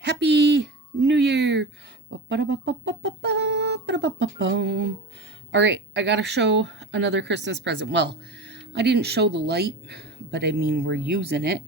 Happy New Year. All right, I gotta show another Christmas present. Well, I didn't show the light, but I mean, we're using it.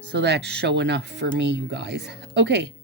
So that's show enough for me, you guys. Okay,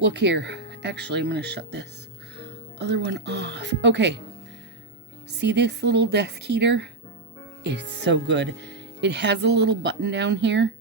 look here. Actually, I'm gonna shut this other one off. Okay, see this little desk heater? It's so good. It has a little button down here.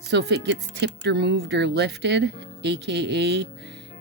So if it gets tipped or moved or lifted, aka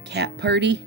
cat party,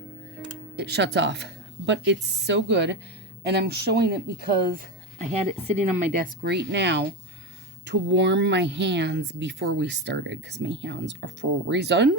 it shuts off. But it's so good. And I'm showing it because I had it sitting on my desk right now to warm my hands before we started, because my hands are freezing.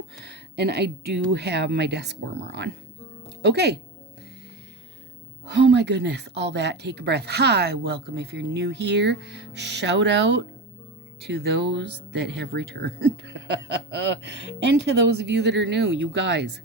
And I do have my desk warmer on. Okay. Oh my goodness, all that. Take a breath. Hi, welcome if you're new here. Shout out to those that have returned. And to those of you that are new, you guys.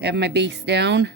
I have my base down.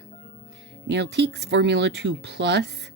Nail Teaks Formula 2 Plus.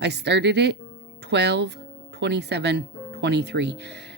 I started it 12, 27, 23.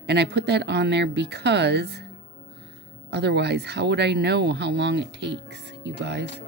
And I put that on there because otherwise, how would I know how long it takes, you guys?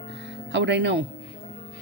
How would I know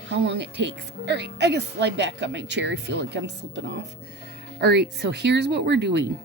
how long it takes? All right, I can slide back on my chair. I feel like I'm slipping off. All right, so here's what we're doing.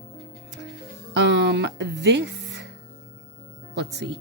Let's see.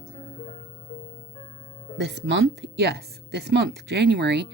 This month, yes, this month, January,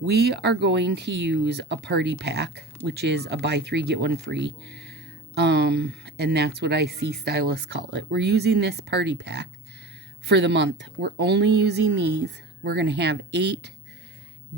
we are going to use a party pack, which is a buy 3, get 1 free. And that's what I see stylists call it. We're using this party pack for the month. We're only using these. We're going to have 8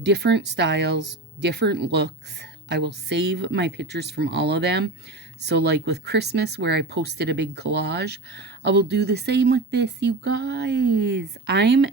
different styles, different looks. I will save my pictures from all of them. So like with Christmas, where I posted a big collage, I will do the same with this, you guys. I'm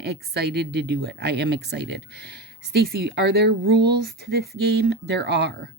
excited to do it. I am excited. Stacy, are there rules to this game? There are.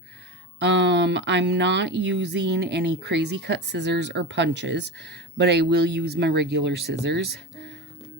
I'm not using any crazy cut scissors or punches, but I will use my regular scissors.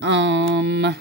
I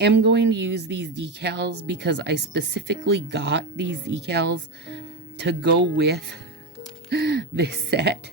am going to use these decals because I specifically got these decals to go with this set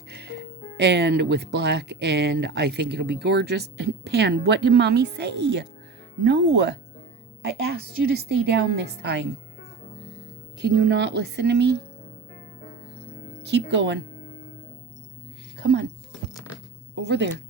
and with black, and I think it'll be gorgeous. And Pan, what did mommy say? No, I asked you to stay down this time. Can you not listen to me? Keep going. Come on, over there.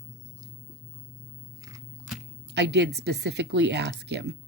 I did specifically ask him.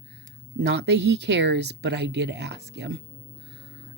Not that he cares, but I did ask him.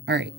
All right.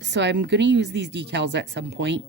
So I'm going to use these decals at some point.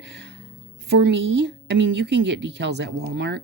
For me, I mean, you can get decals at Walmart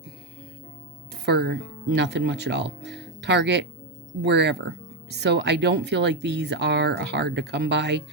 for nothing much at all. Target, wherever. So I don't feel like these are hard to come by.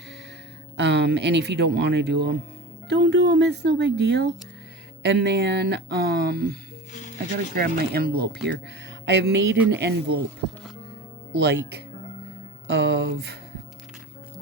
And if you don't want to do them, don't do them. It's no big deal. And then, I gotta grab my envelope here. I have made an envelope, like, of,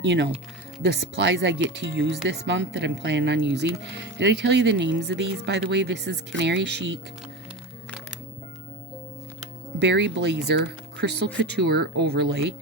you know, the supplies I get to use this month that I'm planning on using. Did I tell you the names of these, by the way? This is Canary Chic, Berry Blazer, Crystal Couture Overlay,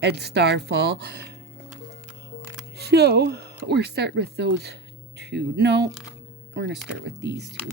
and Starfall. So, we're starting with those two. No, we're going to start with these two.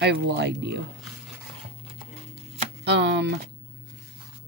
I've lied to you.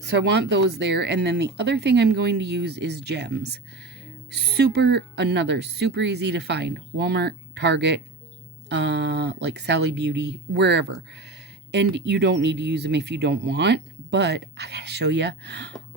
So I want those there. And then the other thing I'm going to use is gems. Another super easy to find. Walmart, Target, like Sally Beauty, wherever. And you don't need to use them if you don't want. But I gotta show you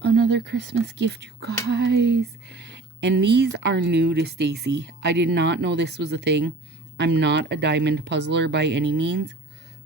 another Christmas gift, you guys. And these are new to Stacy. I did not know this was a thing. I'm not a diamond puzzler by any means.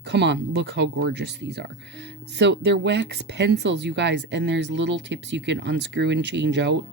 Come on, look how gorgeous these are. So they're wax pencils, you guys, and there's little tips you can unscrew and change out.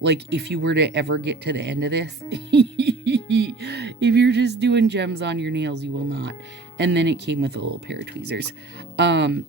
Like if you were to ever get to the end of this, if you're just doing gems on your nails, you will not. And then it came with a little pair of tweezers. And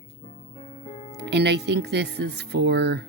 I think this is for,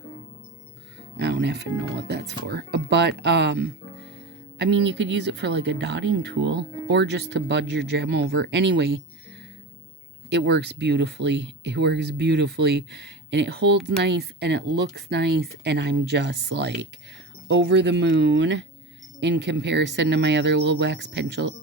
I don't have to know what that's for, but, I mean, you could use it for like a dotting tool or just to budge your gem over. Anyway, it works beautifully. It works beautifully. And it holds nice and it looks nice. And I'm just like over the moon in comparison to my other little wax pencil.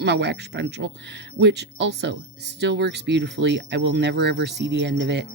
my wax pencil, which also still works beautifully. I will never ever see the end of it,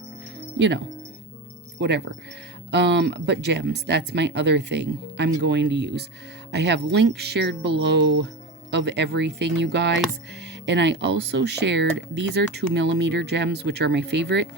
you know, whatever. But gems, that's my other thing I'm going to use. I have links shared below of everything, you guys. And I also shared, these are 2mm gems, which are my favorite.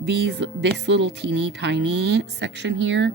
This little teeny tiny section here,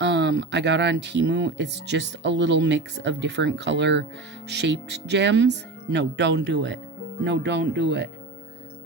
I got on Temu. It's just a little mix of different color shaped gems. No, don't do it. No, don't do it.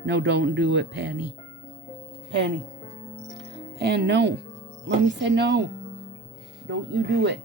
No, don't do it, Penny. Penny. Pan, no. Mommy said no. Don't you do it.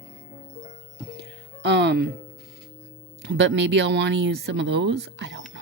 But maybe I'll want to use some of those. I don't know.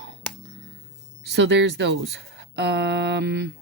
So there's those. And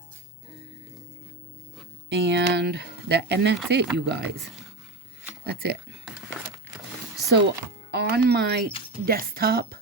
that's it, you guys. That's it. So on my desktop,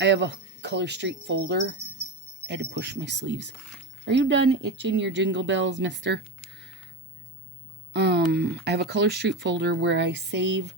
I have a Color Street folder. I had to push my sleeves. Are you done itching your jingle bells, mister? I have a Color Street folder where I save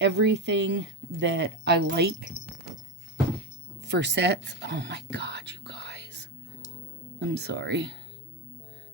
everything that I like for sets. Oh my God, you guys. I'm sorry.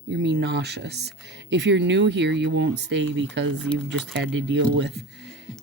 You're me nauseous. If you're new here, you won't stay because you've just had to deal with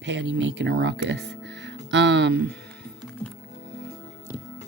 Patty making a ruckus. I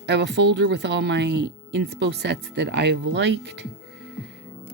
have a folder with all my inspo sets that I've liked.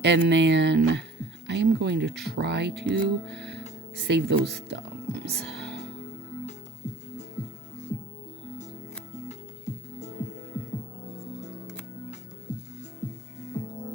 And then I am going to try to save those thumbs.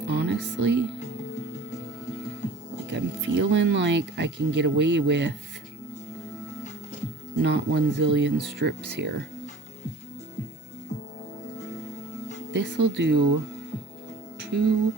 Honestly, like I'm feeling like I can get away with not 1 zillion strips here. This will do 2.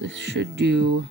This should do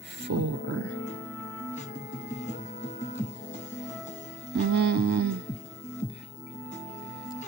4.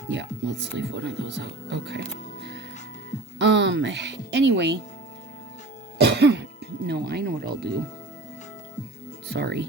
Yeah, let's leave one of those out. Okay. Anyway. No, I know what I'll do. Sorry.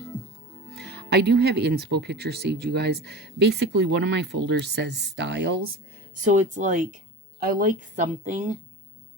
I do have inspo pictures saved, you guys. Basically, one of my folders says styles. So it's like, I like something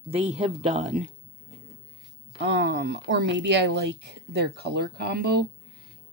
they have done. Or maybe I like their color combo.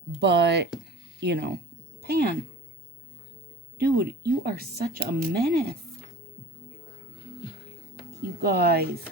But, you know, Pan. Dude, you are such a menace. You guys.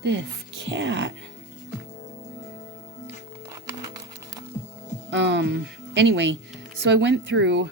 This cat. Anyway, so I went through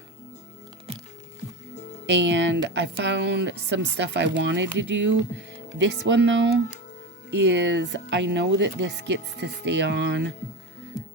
and I found some stuff I wanted to do. This one, though, is I know that this gets to stay on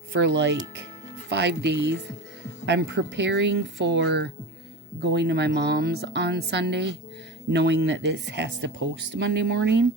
for like 5 days. I'm preparing for going to my mom's on Sunday, knowing that this has to post Monday morning.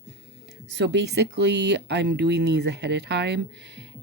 So basically, I'm doing these ahead of time.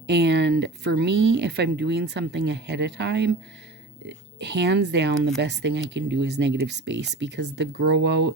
And for me, if I'm doing something ahead of time, hands down, the best thing I can do is negative space, because the grow out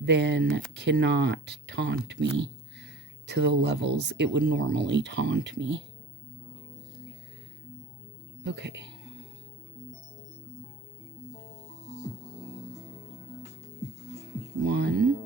then cannot taunt me to the levels it would normally taunt me. Okay. One.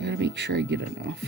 I gotta make sure I get enough.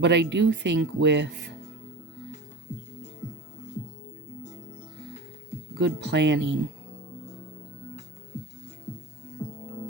But I do think with good planning,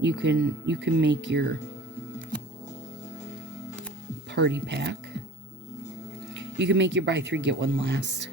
you can make your party pack. You can make your buy 3 get 1 last.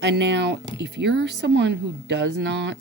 And now, if you're someone who does not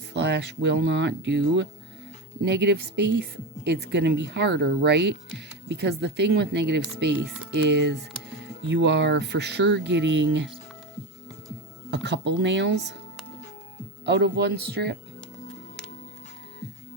/ will not do negative space, it's going to be harder, right? Because the thing with negative space is you are for sure getting a couple nails out of one strip.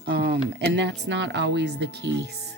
And that's not always the case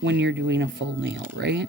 when you're doing a full nail, right?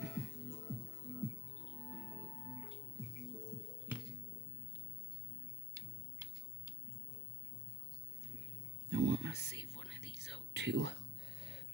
save one of these out too,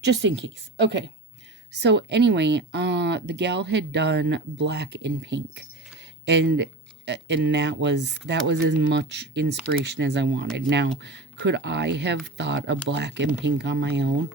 just in case. Okay. So anyway, the gal had done black and pink, and that was as much inspiration as I wanted. Now, could I have thought of black and pink on my own?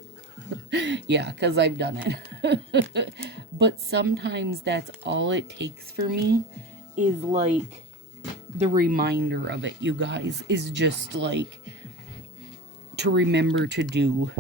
Yeah, because I've done it. But sometimes that's all it takes for me, is like the reminder of it, you guys, is just like to remember to do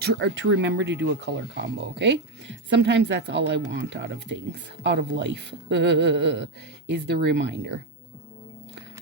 to remember to do a color combo. Okay, sometimes that's all I want out of things, out of life, is the reminder.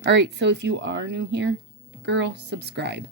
All right, so if you are new here, girl, subscribe.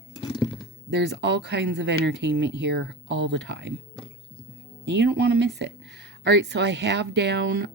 There's all kinds of entertainment here all the time, and you don't want to miss it. All right, so I have down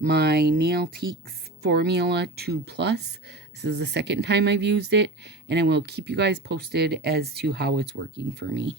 my Nailtiques Formula 2 Plus. This is the second time I've used it, and I will keep you guys posted as to how it's working for me.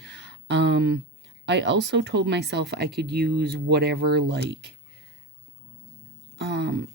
I also told myself I could use whatever, like,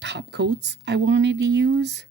top coats I wanted to use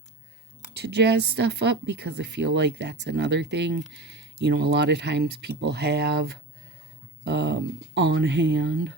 to jazz stuff up, because I feel like that's another thing. You know, a lot of times people have on hand.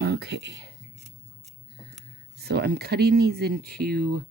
Okay. So I'm cutting these into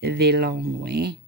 the long way.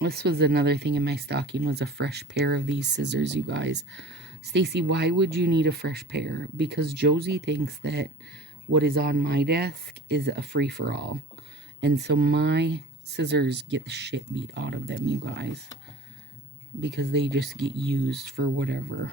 This was another thing in my stocking, was a fresh pair of these scissors, you guys. Stacy, why would you need a fresh pair? Because Josie thinks that what is on my desk is a free-for-all. And so my scissors get the shit beat out of them, you guys, because they just get used for whatever.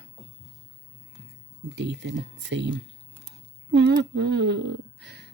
Dathan, same.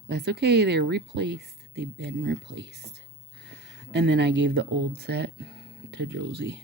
That's okay, they're replaced. They've been replaced. And then I gave the old set to Josie.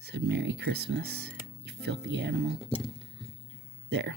Said, Merry Christmas, you filthy animal. There.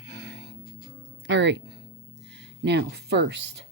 All right. Now, first,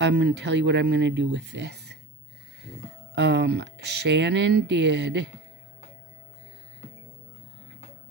I'm going to tell you what I'm going to do with this. Shannon did,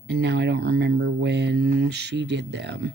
and now I don't remember when she did them.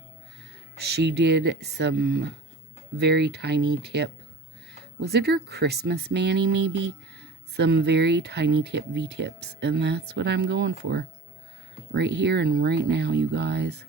She did some very tiny tip. Was it her Christmas Manny, maybe? Some very tiny tip V-tips. And that's what I'm going for. Right here and right now, you guys.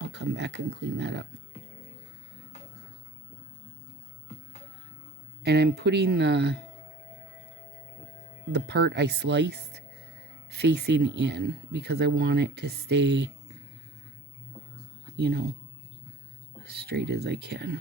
I'll come back and clean that up. And I'm putting the part I sliced facing in, because I want it to stay, you know, as straight as I can.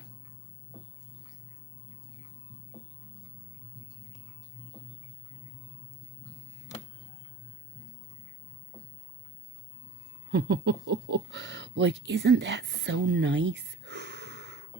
Like, isn't that so nice?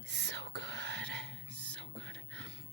So good. So good.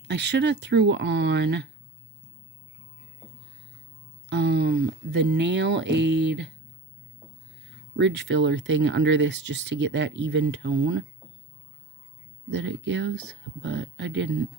I should have threw on the Nail Aid ridge filler thing under this, just to get that even tone that it gives, but I didn't.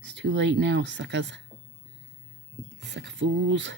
It's too late now, suckers. Sucker fools.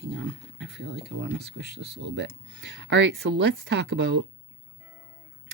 Hang on, I feel like I want to squish this a little bit. All right, so let's talk about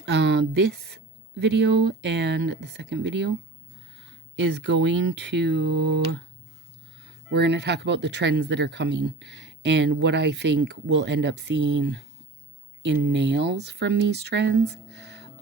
this video, and the second video is going to, we're going to talk about the trends that are coming and what I think we'll end up seeing in nails from these trends.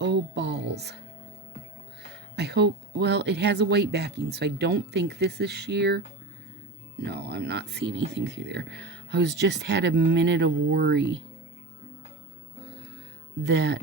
Oh, balls. I hope, well, it has a white backing, so I don't think this is sheer. No, I'm not seeing anything through there. I was just had a minute of worry that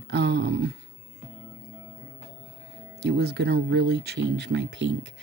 it was gonna really change my pink.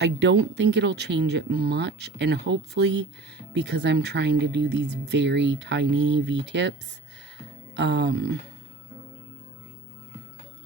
I don't think it'll change it much, and hopefully, because I'm trying to do these very tiny V-tips,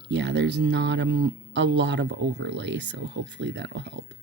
yeah, there's not a lot of overlay, so hopefully that'll help.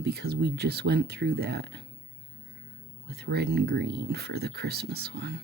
Because we just went through that with red and green for the Christmas one.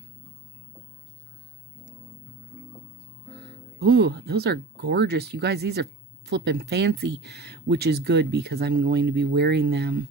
Ooh, those are gorgeous. You guys, these are flippin' fancy, which is good because I'm going to be wearing them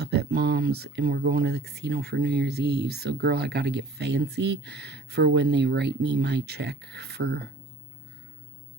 up at Mom's, and we're going to the casino for New Year's Eve. So, girl, I got to get fancy for when they write me my check for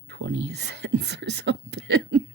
20 cents or something.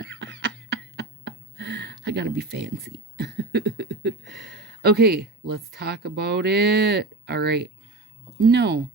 I got to be fancy. Okay, let's talk about it. All right. No,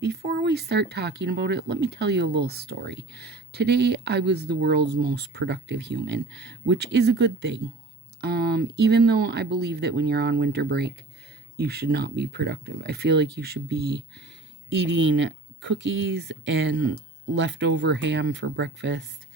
before we start talking about it, let me tell you a little story. Today, I was the world's most productive human, which is a good thing. Even though I believe that when you're on winter break, you should not be productive. I feel like you should be eating cookies and leftover ham for breakfast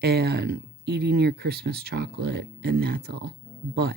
and eating your Christmas chocolate, and that's all. But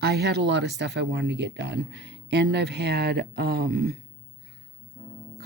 I had a lot of stuff I wanted to get done, and I've had,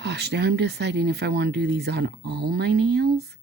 gosh, now I'm deciding if I want to do these on all my nails,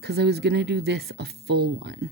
because I was going to do this a full one.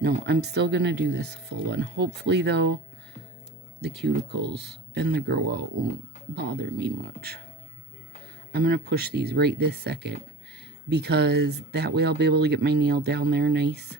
No, I'm still going to do this a full one. Hopefully, though, the cuticles and the grow out won't bother me much. I'm going to push these right this second, because that way I'll be able to get my nail down there nice.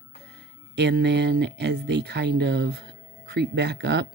And then as they kind of creep back up,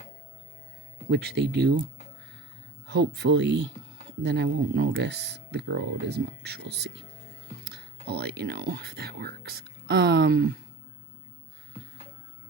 which they do, hopefully, then I won't notice the grow out as much. We'll see. I'll let you know if that works.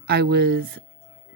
I was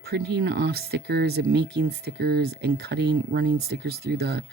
printing off stickers and making stickers and running stickers through the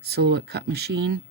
Silhouette cut machine.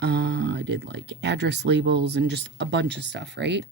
I did like address labels and just a bunch of stuff, right?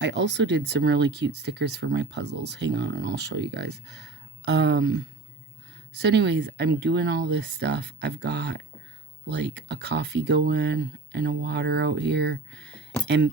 I also did some really cute stickers for my puzzles. Hang on and I'll show you guys. So anyways, I'm doing all this stuff. I've got like a coffee going and a water out here. And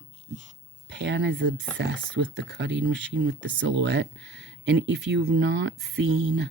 Pan is obsessed with the cutting machine with the Silhouette. And if you've not seen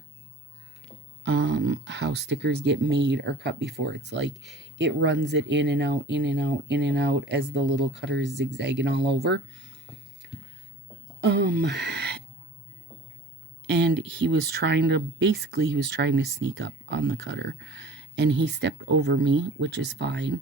how stickers get made or cut before, it's like it runs it in and out, in and out, in and out as the little cutter is zigzagging all over. And he was trying to sneak up on the cutter, and he stepped over me, which is fine.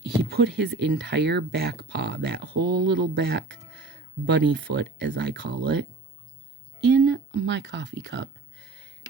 He put his entire back paw, that whole little back bunny foot, as I call it, in my coffee cup,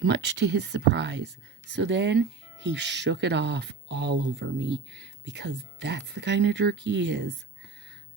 much to his surprise. So then he shook it off all over me, because that's the kind of jerk he is.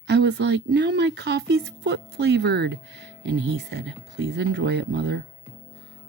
I was like, now my coffee's foot flavored. And he said, please enjoy it, Mother.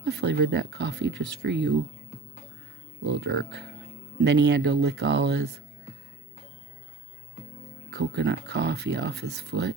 I flavored that coffee just for you. Little jerk. And then he had to lick all his coconut coffee off his foot.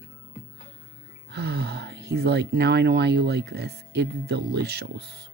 He's like, now I know why you like this. It's delicious.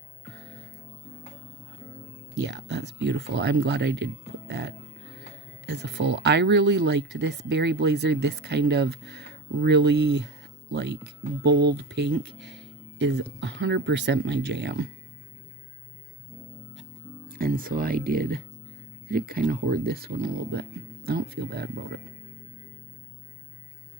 Yeah, that's beautiful. I'm glad I did put that as a full. I really liked this berry blazer. This kind of really like bold pink is 100% my jam. And so I did kind of hoard this one a little bit. I don't feel bad about it.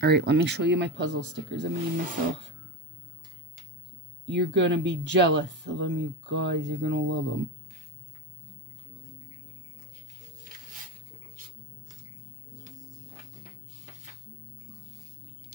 All right, let me show you my puzzle stickers I made myself. You're going to be jealous of them, you guys. You're going to love them.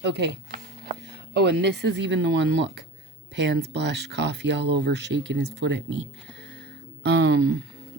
Okay. Oh, and this is even the one, look. Pan splashed coffee all over, shaking his foot at me.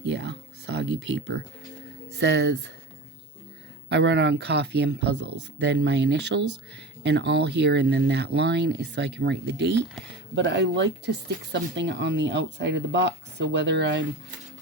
Yeah, soggy paper. Says, I run on coffee and puzzles. Then my initials, and all here, and then that line is so I can write the date. But I like to stick something on the outside of the box, so whether I'm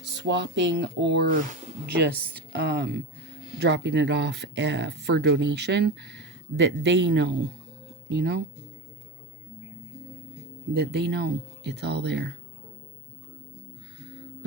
swapping or just dropping it off for donation, that they know, you know? That they know it's all there.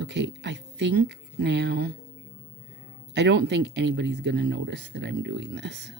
Okay, I think now, I don't think anybody's going to notice that I'm doing this.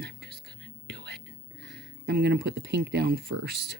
I'm just going to do it. I'm going to put the pink down first,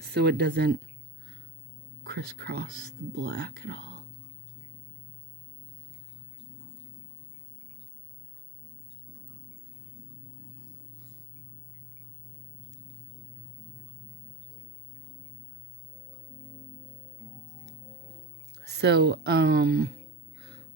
so it doesn't crisscross the black at all. So,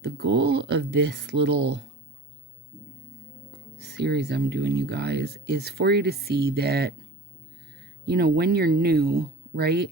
The goal of this little series I'm doing, you guys, is for you to see that, you know, when you're new, right?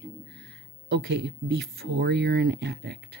Okay, before you're an addict.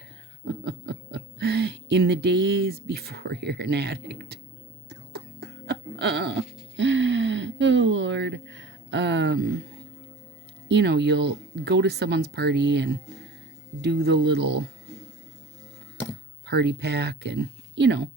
In the days before you're an addict. Oh, Lord. You know, you'll go to someone's party and do the little party pack and, you know,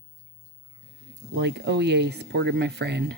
like, oh, yay, supported my friend.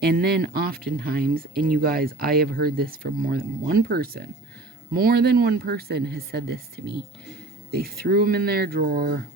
And then oftentimes, and you guys, I have heard this from more than one person. More than one person has said this to me. They threw them in their drawer,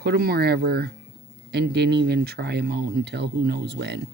put them wherever, and didn't even try them out until who knows when.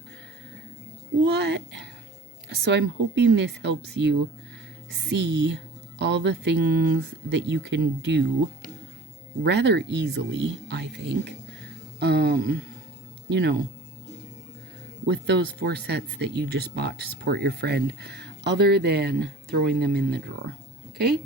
What? So I'm hoping this helps you see all the things that you can do rather easily, I think. You know, with those 4 sets that you just bought to support your friend, other than throwing them in the drawer. Okay?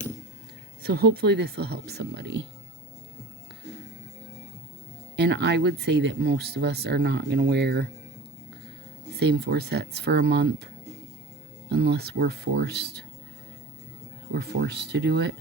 So hopefully this will help somebody. And I would say that most of us are not going to wear the same 4 sets for a month unless we're forced. We're forced to do it.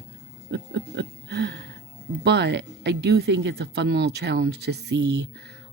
But I do think it's a fun little challenge to see,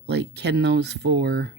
like, can those 4,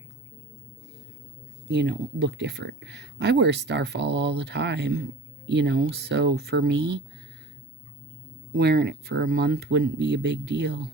you know, look different. I wear Starfall all the time, you know, so for me, wearing it for a month wouldn't be a big deal.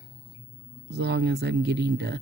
As long as I'm getting to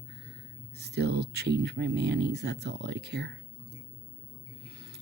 still change my manis, that's all I care.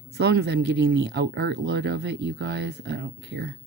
As long as I'm getting the outlet of it, you guys, I don't care.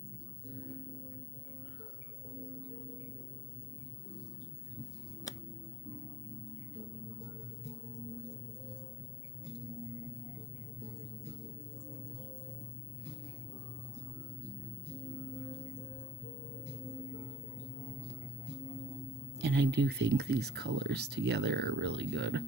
And I do think these colors together are really good.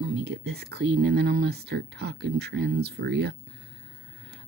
Let me get this clean and then I'm going to start talking trends for you.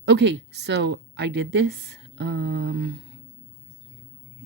Okay, so I did this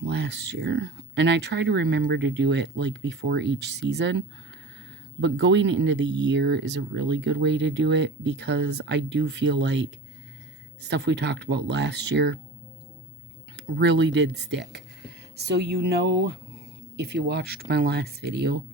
last year, and I try to remember to do it like before each season, but going into the year is a really good way to do it because I do feel like stuff we talked about last year really did stick. So, you know, if you watched my last video,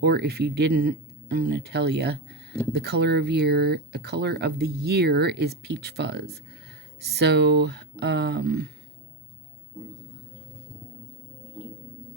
or if you didn't, I'm going to tell you, the color of the year is peach fuzz. So,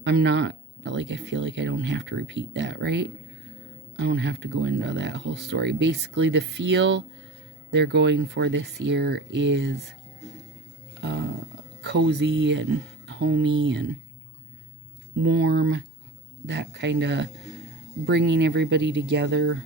I'm not, like, I feel like I don't have to repeat that, right? I don't have to go into that whole story. Basically, the feel they're going for this year is cozy and homey and warm, that kind of bringing everybody together.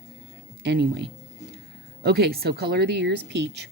Anyway, okay, so color of the year is peach.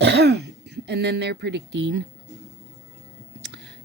And then they're predicting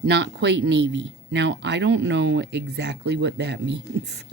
not quite navy. Now, I don't know exactly what that means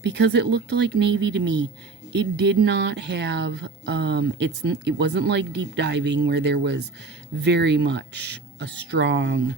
because it looked like navy to me. It did not have, it wasn't like deep diving where there was very much a strong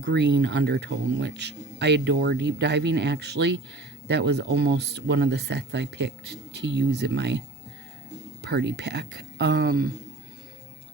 green undertone, which I adore deep diving. Actually, that was almost one of the sets I picked to use in my party pack. And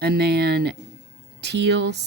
then teal /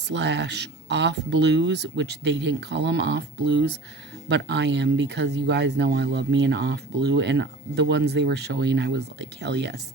off blues, which they didn't call them off blues, but I am, because you guys know I love me an off blue, and the ones they were showing, I was like, hell yes.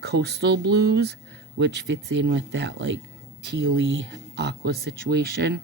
Coastal blues, which fits in with that like tealy aqua situation.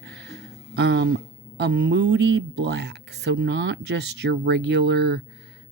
A moody black, so not just your regular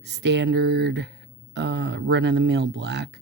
standard run-of-the-mill black,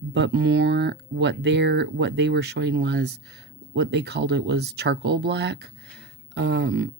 but more what they were showing was what they called it was charcoal black,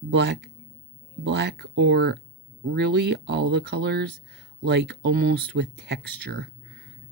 black, or really all the colors, like almost with texture,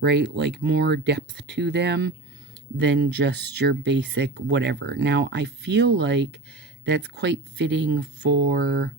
right? Like more depth to them than just your basic whatever. Now, I feel like that's quite fitting for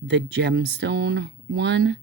the gemstone one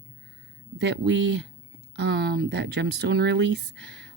that that gemstone release.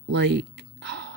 Like,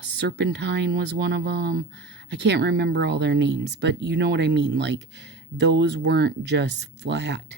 Serpentine was one of them. I can't remember all their names, but you know what I mean. Like, those weren't just flat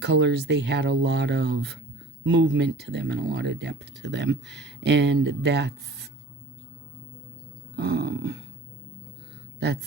colors. They had a lot of movement to them and a lot of depth to them. And that's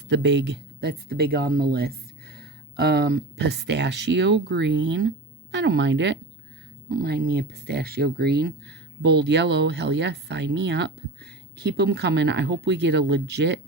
the big on the list. Pistachio green. I don't mind it. Don't mind me a pistachio green. Bold yellow. Hell yes, sign me up. Keep them coming. I hope we get a legit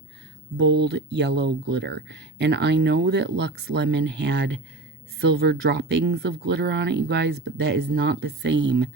bold yellow glitter. And I know that Luxe Lemon had silver droppings of glitter on it, you guys, but that is not the same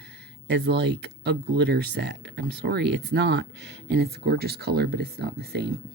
as like a glitter set. I'm sorry, it's not. And it's a gorgeous color, but it's not the same.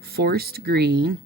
Forest green.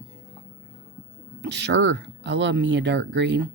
Sure, I love me a dark green.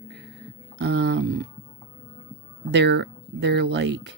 They're like,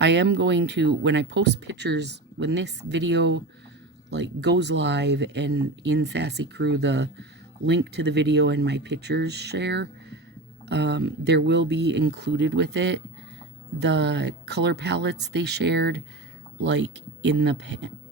I am going to, when I post pictures, when this video like goes live and in Sassy Crew, the link to the video and my pictures share, there will be included with it the color palettes they shared, like in the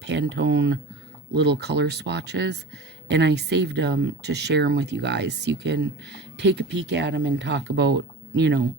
Pantone little color swatches, and I saved them to share them with you guys so you can take a peek at them and talk about, you know,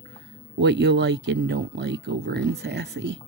what you like and don't like over in Sassy.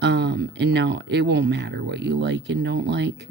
And now it won't matter what you like and don't like,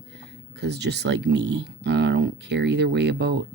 because just like me, I don't care either way about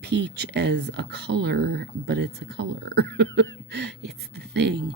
peach as a color, but it's a color. It's the thing.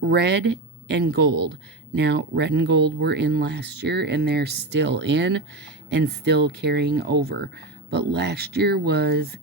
Red and gold. Now, red and gold were in last year, and they're still in and still carrying over. But last year was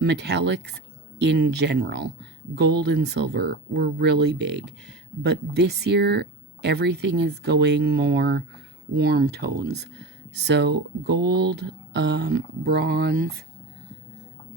metallics in general. Gold and silver were really big. But this year, everything is going more warm tones. So gold, bronze,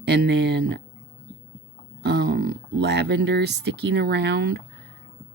and then lavender sticking around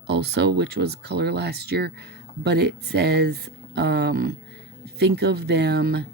also, which was color last year. But it says, think of the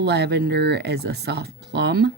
lavender as a soft plum,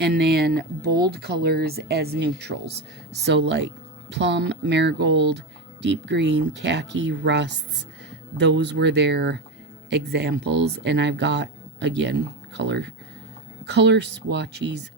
and then bold colors as neutrals. So like plum, marigold, deep green, khaki, rusts, those were their examples. And I've got, again, color swatches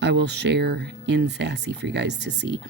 I will share in Sassy for you guys to see.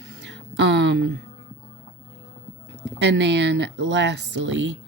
And then lastly,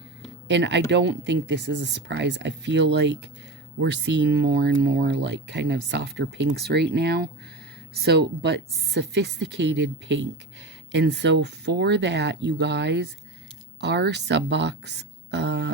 and I don't think this is a surprise, I feel like we're seeing more and more like kind of softer pinks right now. So, but sophisticated pink. And so for that, you guys, our sub-box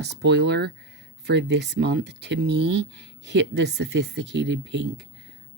spoiler for this month, to me, hit the sophisticated pink,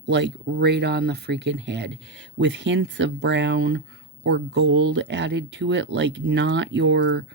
like right on the freaking head, with hints of brown or gold added to it, like not your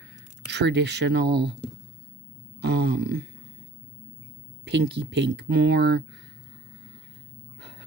traditional pinky pink, more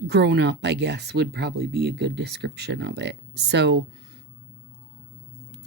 grown up, I guess, would probably be a good description of it. So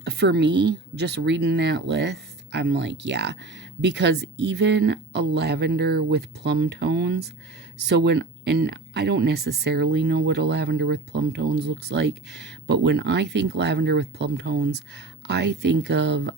for me, just reading that list, I'm like, yeah, because even a lavender with plum tones, so and I don't necessarily know what a lavender with plum tones looks like, but when I think lavender with plum tones, I think of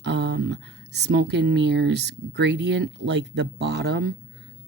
Smoke and Mirrors gradient, like the bottom,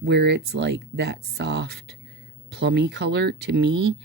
where it's like that soft plummy color. To me,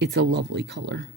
it's a lovely color.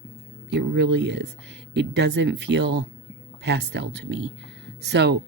It really is. It doesn't feel pastel to me. So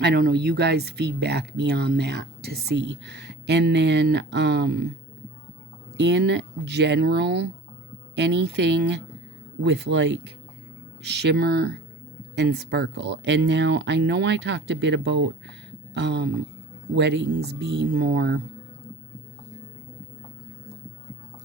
I don't know, you guys feedback me on that to see. And then in general, anything with like shimmer and sparkle. And now I know I talked a bit about weddings being more,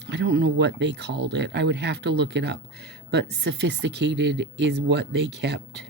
I don't know what they called it. I would have to look it up. But sophisticated is what they kept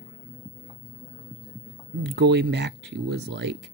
going back to, was like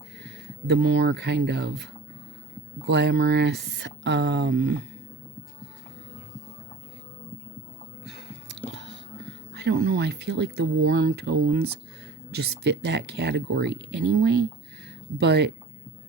the more kind of glamorous, I don't know, I feel like the warm tones just fit that category anyway. But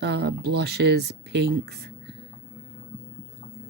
blushes, pinks,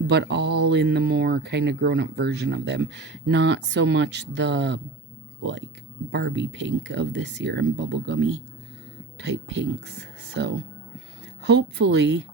but all in the more kind of grown-up version of them. Not so much the like Barbie pink of this year and bubblegummy type pinks. So hopefully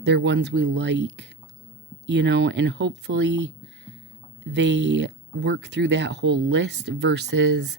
they're ones we like, you know, and hopefully they work through that whole list versus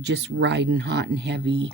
just riding hot and heavy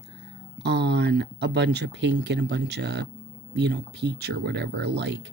on a bunch of pink and a bunch of, you know, peach or whatever. Like,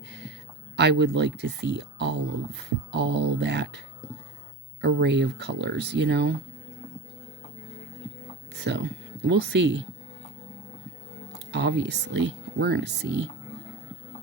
I would like to see all that array of colors, you know? So, we'll see. Obviously, we're gonna see.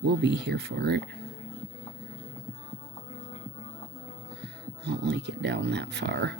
We'll be here for it. I don't like it down that far.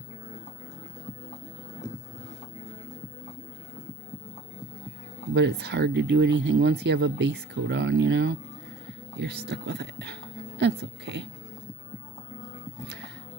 But it's hard to do anything once you have a base coat on, you know? You're stuck with it. That's okay.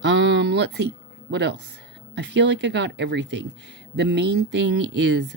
Let's see. What else? I feel like I got everything. The main thing is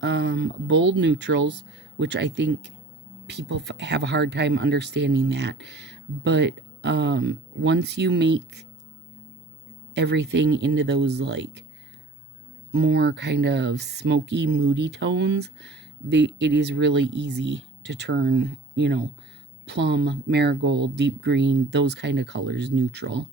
bold neutrals, which I think people have a hard time understanding that. But once you make everything into those like more kind of smoky, moody tones, it is really easy to turn, you know, plum, marigold, deep green, those kind of colors neutral.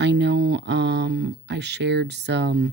I know I shared some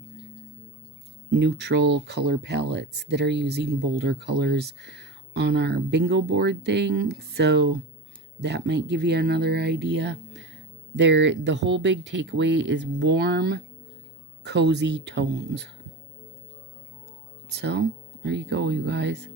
neutral color palettes that are using bolder colors on our bingo board thing, so that might give you another idea. The whole big takeaway is warm, cozy tones. So there you go, you guys.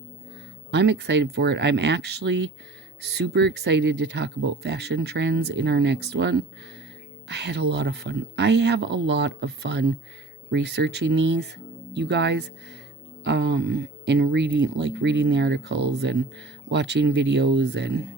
I'm excited for it. I'm actually super excited to talk about fashion trends in our next one. I had a lot of fun. I have a lot of fun researching these, you guys, and reading the articles and watching videos and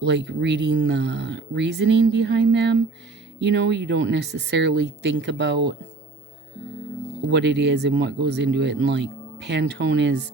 like reading the reasoning behind them. You know, you don't necessarily think about what it is and what goes into it. And like Pantone is,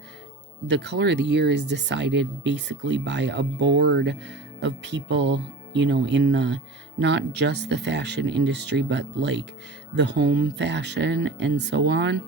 the color of the year is decided basically by a board of people, you know, in the, not just the fashion industry, but like the home fashion and so on.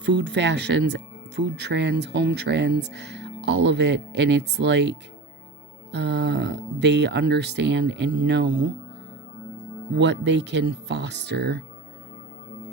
Food fashions, food trends, home trends, all of it. And it's like they understand and know what they can foster,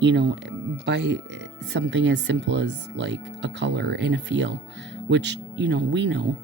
you know, by something as simple as like a color and a feel, which, you know, we know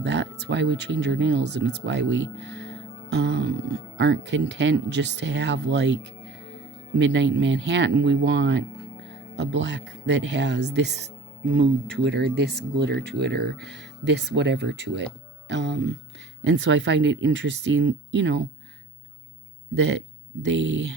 that. It's why we change our nails, and it's why we aren't content just to have like Midnight in Manhattan. We want a black that has this mood to it, or this glitter to it, or this whatever to it. And so I find it interesting, you know, that they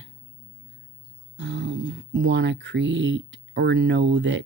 want to create, or know that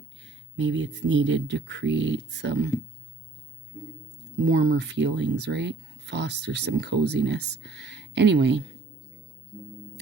maybe it's needed to create some warmer feelings, right? Foster some coziness. Anyway,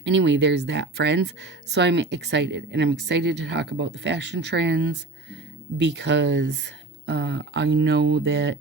there's that, friends. So I'm excited, and I'm excited to talk about the fashion trends, because I know that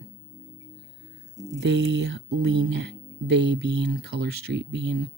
they being Color Street, being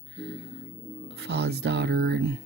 Fa's daughter, and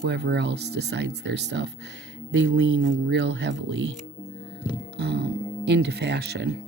whoever else decides their stuff, they lean real heavily into fashion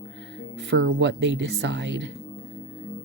for what they decide.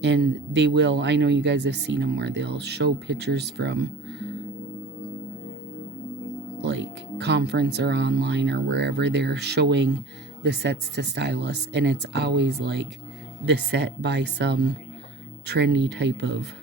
And they will, I know you guys have seen them, where they'll show pictures from like conference or online or wherever, they're showing the sets to stylists, and it's always like the set by some trendy type of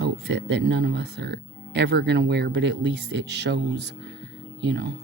outfit that none of us are ever gonna wear, but at least it shows, you know,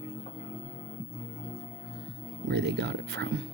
where they got it from.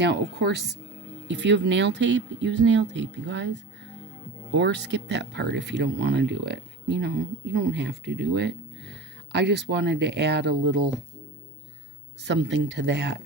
Now, of course, if you have nail tape, use nail tape, you guys. Or skip that part if you don't want to do it. You know, you don't have to do it. I just wanted to add a little something to that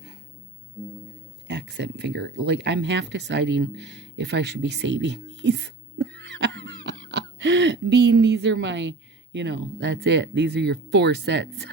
accent figure. Like, I'm half deciding if I should be saving these. Being these are my, you know, that's it. These are your 4 sets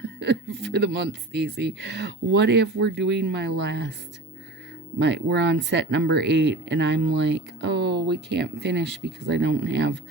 for the month, Stacy. What if we're doing my last, we're on set number 8, and I'm like, oh, we can't finish because I don't have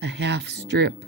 a half strip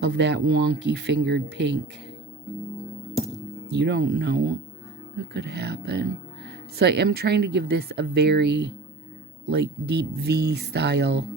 of that wonky fingered pink. You don't know. It could happen. So I am trying to give this a very, like, deep V style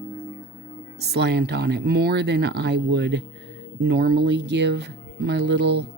slant on it, more than I would normally give my little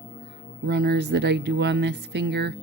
runners that I do on this finger.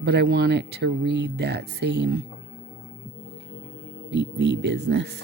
But I want it to read that same deep V business.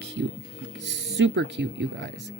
Cute. Super cute, you guys.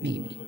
Maybe.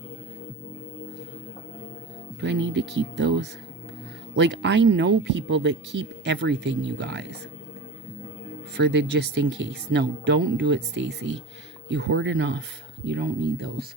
Do I need to keep those? Like, I know people that keep everything, you guys. For the just in case. No, don't do it, Stacy. You hoard enough. You don't need those.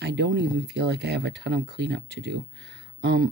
I don't even feel like I have a ton of cleanup to do.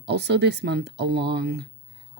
Also this month, along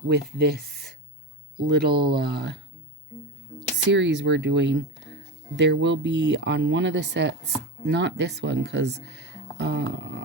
with this little series we're doing, there will be on one of the sets, not this one, because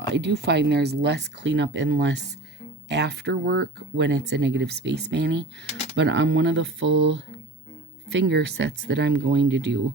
I do find there's less cleanup and less after work when it's a negative space Manny, but on one of the full finger sets that I'm going to do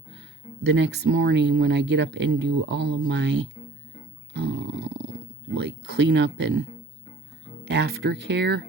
the next morning when I get up and do all of my like cleanup and aftercare,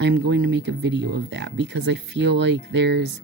I'm going to make a video of that because I feel like there's,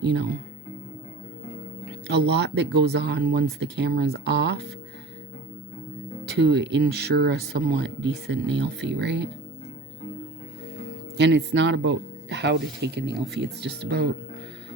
you know, a lot that goes on once the camera's off to ensure a somewhat decent nail fee, right? And it's not about how to take a nail fee, it's just about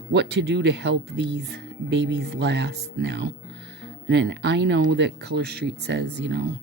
what to do to help these babies last now. And I know that Color Street says, you know,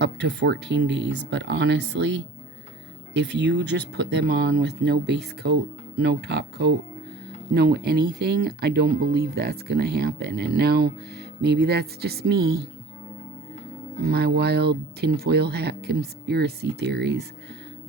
up to 14 days, but honestly, if you just put them on with no base coat, no top coat, no anything, I don't believe that's gonna happen. And now, maybe that's just me, my wild tinfoil hat conspiracy theories,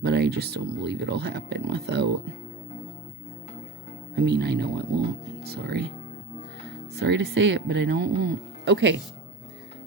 but I just don't believe it'll happen without, I mean, I know it won't, sorry to say it, but I know it won't. Okay,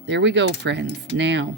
there we go, friends. Now,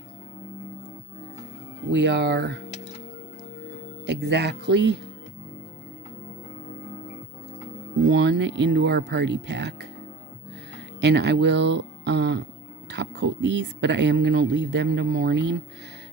we are exactly 1 into our party pack, and I will top coat these, but I am going to leave them to morning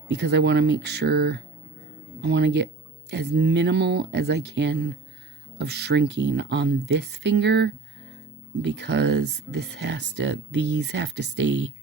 because I want to make sure, I want to get as minimal as I can of shrinking on this finger because these have to stay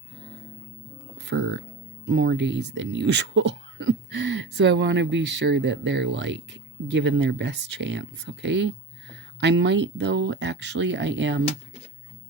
for more days than usual. So I want to be sure that they're like given their best chance, okay? I might though, actually I am.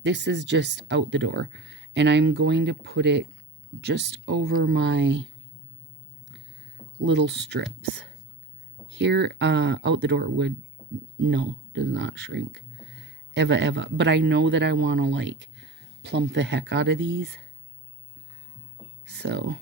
This is just out the door and I'm going to put it just over my little strips. Here, out the door would, no, does not shrink. Eva. But I know that I want to like plump the heck out of these. So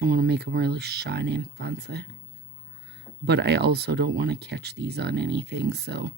I want to make them really shiny and fancy. But I also don't want to catch these on anything. So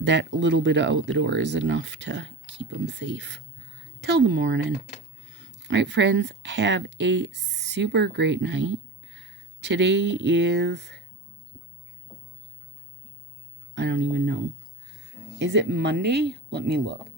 that little bit of out the door is enough to keep them safe till the morning. All right, friends, have a super great night. Today is, I don't even know. Is it Monday? Let me look.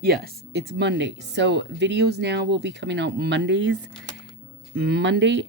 Yes, it's Monday. So videos now will be coming out Monday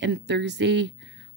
and Thursday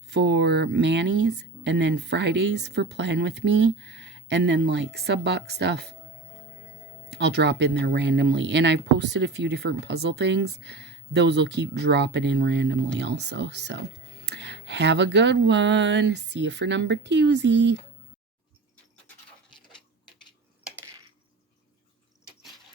for Manny's, and then Fridays for Plan With Me, and then like sub-box stuff I'll drop in there randomly. And I've posted a few different puzzle things those will keep dropping in randomly also. So have a good one. See you for number 2.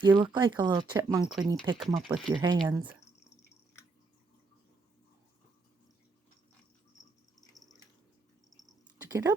You look like a little chipmunk when you pick them up with your hands. Did you get them?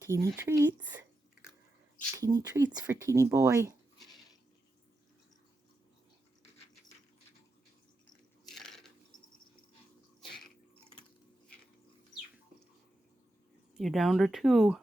Teeny treats. Teeny treats for teeny boy. You're down to 2.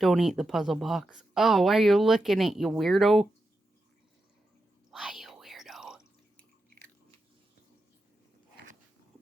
Don't eat the puzzle box. Oh, why are you looking at you, weirdo? Why, you weirdo?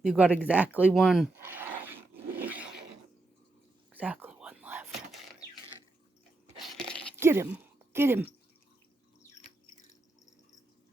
You got exactly 1. Exactly 1 left. Get him. Get him.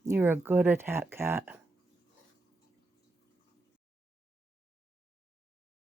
You're a good attack cat.